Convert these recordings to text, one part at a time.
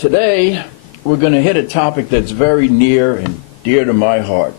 Today, we're going to hit a topic that's very near and dear to my heart.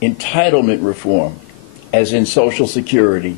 Entitlement reform, as in Social Security.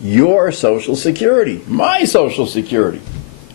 Your Social Security, my Social Security,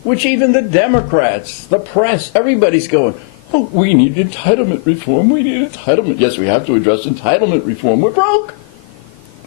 which even the Democrats, the press, everybody's going, oh, we need entitlement reform, we need entitlement. Yes, we have to address entitlement reform. We're broke.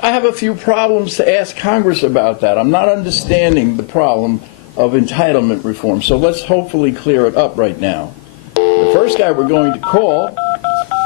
I have a few problems to ask Congress about that. I'm not understanding the problem of entitlement reform, so let's hopefully clear it up right now. The first guy we're going to call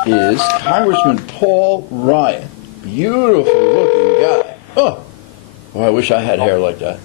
is Congressman Paul Ryan. Beautiful looking guy. Oh, I wish I had hair like that.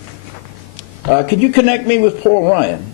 Could you connect me with Paul Ryan?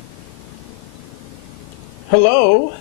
Hello?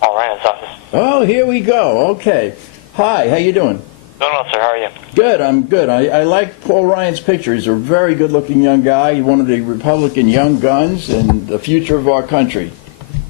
Paul Ryan's office. Oh, here we go. Okay. Hi, how you doing? Doing well, sir. How are you? Good, I'm good. I like Paul Ryan's picture. He's a very good-looking young guy. He's one of the Republican young guns and the future of our country.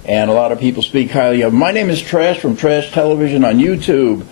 And a lot of people speak highly of him. My name is Trash from Trash Television on YouTube,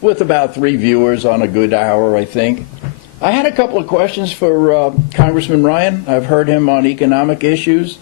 with about 3 viewers on a good hour, I think. I had a couple of questions for Congressman Ryan. I've heard him on economic issues.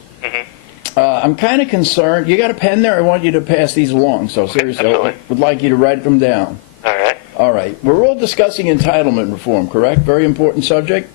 I'm kind of concerned. You got a pen there? I want you to pass these along. So seriously, I would like you to write them down. All right. All right. We're all discussing entitlement reform, correct? Very important subject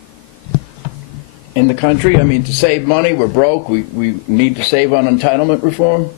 in the country. I mean, to save money, we're broke. We need to save on entitlement reform,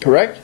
correct?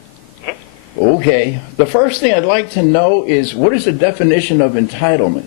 Okay. The first thing I'd like to know is, what is the definition of entitlement?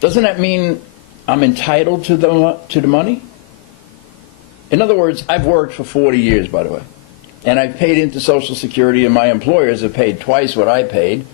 Doesn't that mean I'm entitled to the money? In other words, I've worked for 40 years, by the way, and I've paid into Social Security, and my employers have paid twice what I paid.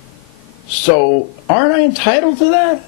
So aren't I entitled to that?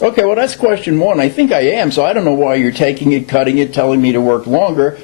Okay, well, that's question one. I think I am, so I don't know why you're taking it, cutting it, telling me to work longer.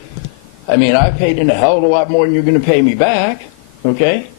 I mean, I paid in a hell of a lot more than you're going to pay me back, okay?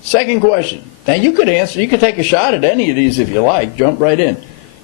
Second question. Now, you could answer, you could take a shot at any of these if you like. Jump right in.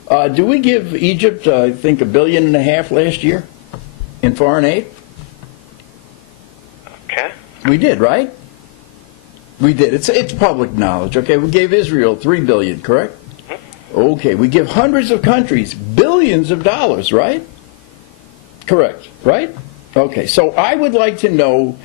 Do we give Egypt, I think, $1.5 billion last year in foreign aid? Okay. We did, right? We did. It's public knowledge. Okay, we gave Israel $3 billion, correct? Okay, we give hundreds of countries billions of dollars, right? Correct, right? Okay, so I would like to know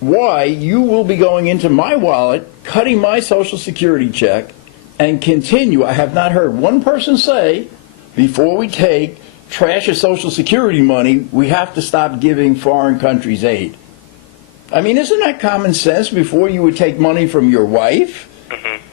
why you will be going into my wallet, cutting my Social Security check, and continue. I have not heard one person say, before we take trash of Social Security money, we have to stop giving foreign countries aid. I mean, isn't that common sense? Before you would take money from your wife,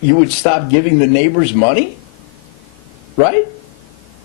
you would stop giving the neighbors money? Right?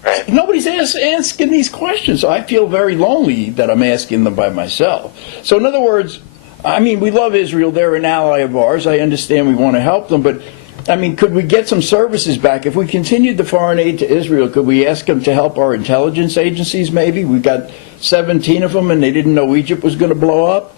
Right. Nobody's asking these questions, so I feel very lonely that I'm asking them by myself. So in other words, I mean, we love Israel. They're an ally of ours. I understand we want to help them, but I mean, could we get some services back? If we continued the foreign aid to Israel, could we ask them to help our intelligence agencies maybe? We've got 17 of them, and they didn't know Egypt was going to blow up.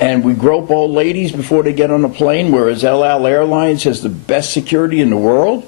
And we grope old ladies before they get on a plane, whereas El Al Airlines has the best security in the world.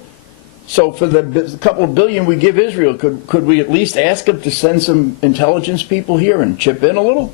So for the couple of billion we give Israel, could we at least ask them to send some intelligence people here and chip in a little?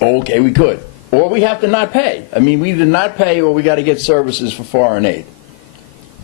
Okay, we could. Or we have to not pay. I mean, we either not pay or we got to get services for foreign aid.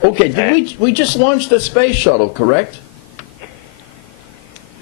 Okay, we just launched the space shuttle, correct?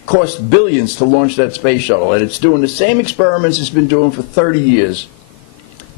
Cost billions to launch that space shuttle, and it's doing the same experiments it's been doing for 30 years.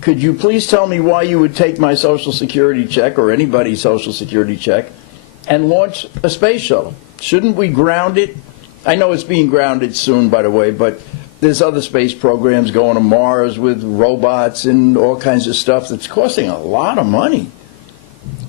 Could you please tell me why you would take my Social Security check, or anybody's Social Security check, and launch a space shuttle? Shouldn't we ground it? I know it's being grounded soon, by the way, but there's other space programs going to Mars with robots and all kinds of stuff that's costing a lot of money.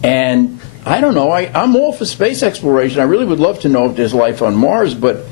And I don't know, I'm all for space exploration. I really would love to know if there's life on Mars, but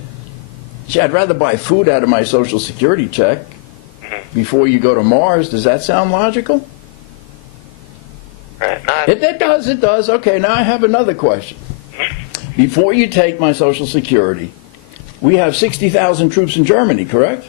gee, I'd rather buy food out of my Social Security check before you go to Mars. Does that sound logical? Right. It does. Okay, now I have another question. Before you take my Social Security, we have 60,000 troops in Germany, correct?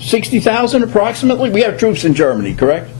60,000 approximately? We have troops in Germany, correct?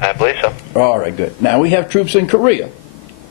I believe so. All right, good. Now we have troops in Korea,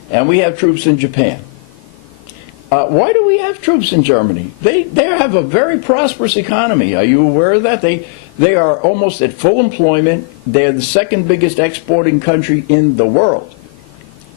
and we have troops in Japan. Why do we have troops in Germany? They have a very prosperous economy. Are you aware of that? They are almost at full employment. They're the second biggest exporting country in the world.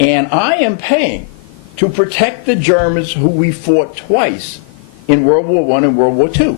And I am paying to protect the Germans who we fought twice in World War I and World War II.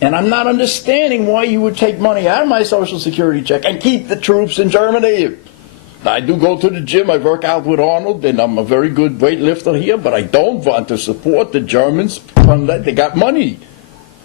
And I'm not understanding why you would take money out of my Social Security check and keep the troops in Germany. I do go to the gym, I work out with Arnold, and I'm a very good weightlifter here, but I don't want to support the Germans unless they got money.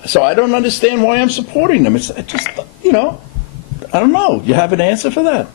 So I don't understand why I'm supporting them. It's just, I don't know. You have an answer for that?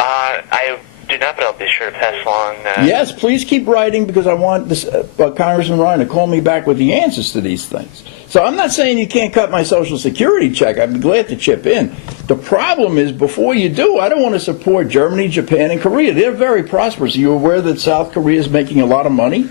I do not, but I'll be sure to pass along. Yes, please keep writing, because I want this, Congressman Ryan to call me back with the answers to these things. So I'm not saying you can't cut my Social Security check. I'd be glad to chip in. The problem is, before you do, I don't want to support Germany, Japan, and Korea. They're very prosperous. Are you aware that South Korea is making a lot of money?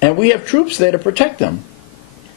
And we have troops there to protect them.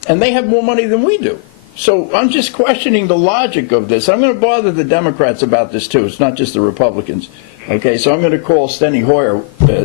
And they have more money than we do. So I'm just questioning the logic of this. I'm going to bother the Democrats about this, too. It's not just the Republicans. Okay, so I'm going to call Steny Hoyer,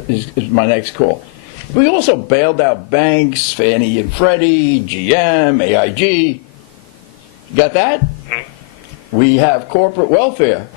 is my next call. We also bailed out banks, Fannie and Freddie, GM, AIG. You got that? We have corporate welfare.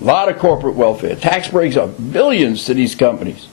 A lot of corporate welfare. Tax breaks of billions to these companies.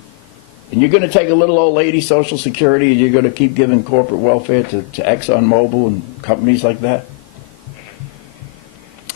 And you're going to take a little old lady Social Security and you're going to keep giving corporate welfare to ExxonMobil and companies like that?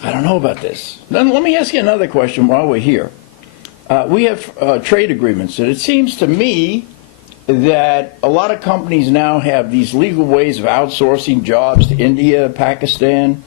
I don't know about this. Then let me ask you another question while we're here. We have trade agreements, and it seems to me that a lot of companies now have these legal ways of outsourcing jobs to India, Pakistan,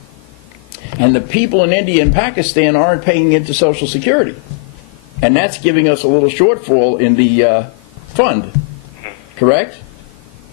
and the people in India and Pakistan aren't paying into Social Security. And that's giving us a little shortfall in the fund, correct?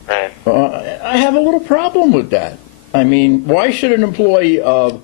Right. I have a little problem with that. I mean, why should an employee of,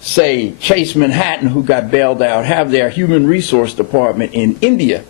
say, Chase Manhattan, who got bailed out, have their human resource department in India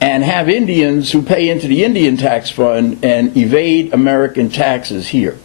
and have Indians who pay into the Indian tax fund and evade American taxes here?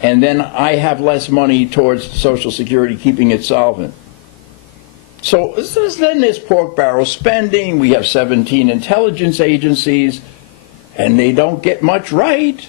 And then I have less money towards Social Security, keeping it solvent. So then there's pork barrel spending. We have 17 intelligence agencies, and they don't get much right.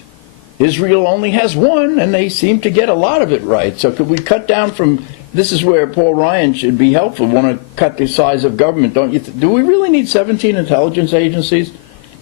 Israel only has one, and they seem to get a lot of it right. So could we cut down from, this is where Paul Ryan should be helpful, want to cut the size of government, don't you? Do we really need 17 intelligence agencies?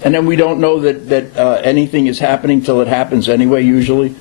And then we don't know that anything is happening till it happens anyway, usually?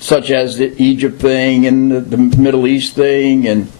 Such as the Egypt thing and the Middle East thing and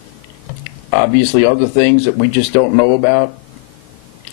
obviously other things that we just don't know about.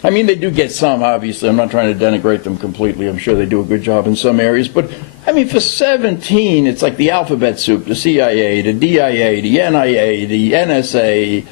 I mean, they do get some, obviously. I'm not trying to denigrate them completely. I'm sure they do a good job in some areas. But, I mean, for 17, it's like the alphabet soup, the CIA, the DIA, the NIA, the NSA.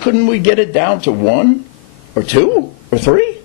Couldn't we get it down to 1 or 2 or 3?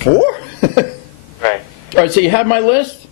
4? Right. All right, so you have my list?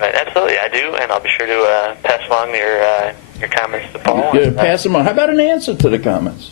Right, absolutely, I do, and I'll be sure to pass along your comments to Paul. Yeah, pass them on. How about an answer to the comments?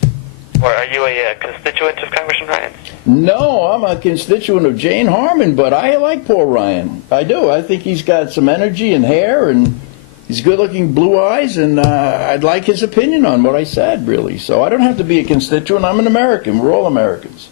Or are you a constituent of Congressman Ryan? No, I'm a constituent of Jane Harmon, but I like Paul Ryan. I do. I think he's got some energy and hair, and he's good-looking blue eyes, and I'd like his opinion on what I said, really. So I don't have to be a constituent. I'm an American. We're all Americans.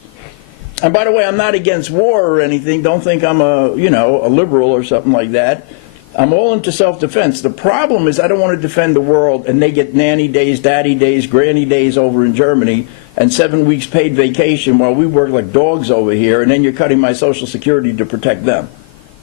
And by the way, I'm not against war or anything. Don't think I'm a liberal or something like that. I'm all into self-defense. The problem is I don't want to defend the world, and they get nanny days, daddy days, granny days over in Germany, and 7 weeks paid vacation while we work like dogs over here, and then you're cutting my Social Security to protect them.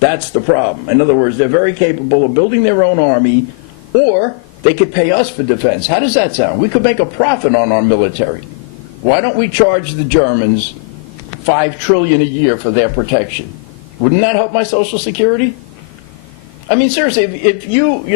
That's the problem. In other words, they're very capable of building their own army, or they could pay us for defense. How does that sound? We could make a profit on our military. Why don't we charge the Germans $5 trillion a year for their protection? Wouldn't that help my Social Security? I mean, seriously, if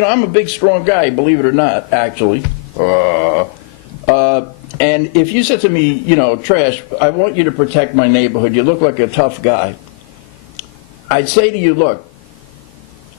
I'm a big, strong guy, believe it or not, actually. And if you said to me, Trash, I want you to protect my neighborhood. You look like a tough guy. I'd say to you, look,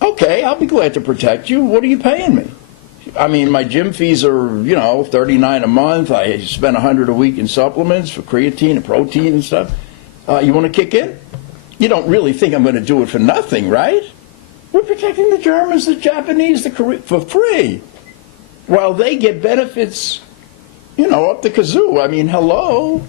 okay, I'll be glad to protect you. What are you paying me? I mean, my gym fees are, $39 a month. I spend $100 a week in supplements for creatine and protein and stuff. You want to kick in? You don't really think I'm going to do it for nothing, right? We're protecting the Germans, the Japanese, the Koreans for free, while they get benefits, up the kazoo. I mean, hello.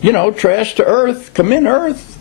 Trash to Earth, come in Earth.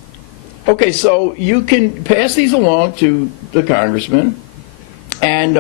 Okay, so you can pass these along to the congressman, and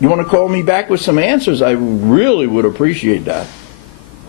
you want to call me back with some answers, I really would appreciate that.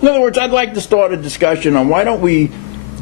In other words, I'd like to start a discussion on why don't we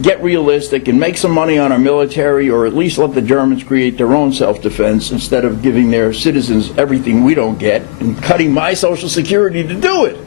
get realistic and make some money on our military, or at least let the Germans create their own self-defense instead of giving their citizens everything we don't get and cutting my Social Security to do it.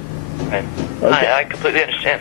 Right. Okay. I completely understand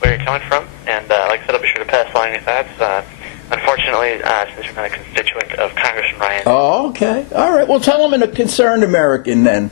where you're coming from, and like I said, I'll be sure to pass along your thoughts. Unfortunately, since you're not a constituent of Congressman Ryan. Oh, okay. All right. Well, tell them in a concerned American then.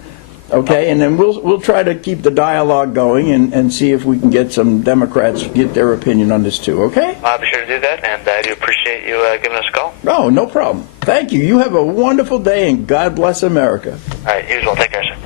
Okay, and then we'll try to keep the dialogue going and see if we can get some Democrats to get their opinion on this too, okay? I'll be sure to do that, and I do appreciate you giving us a call. No, no problem. Thank you. You have a wonderful day, and God bless America. All right, you as well. Take care, sir.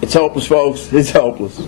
It's hopeless, folks. It's hopeless.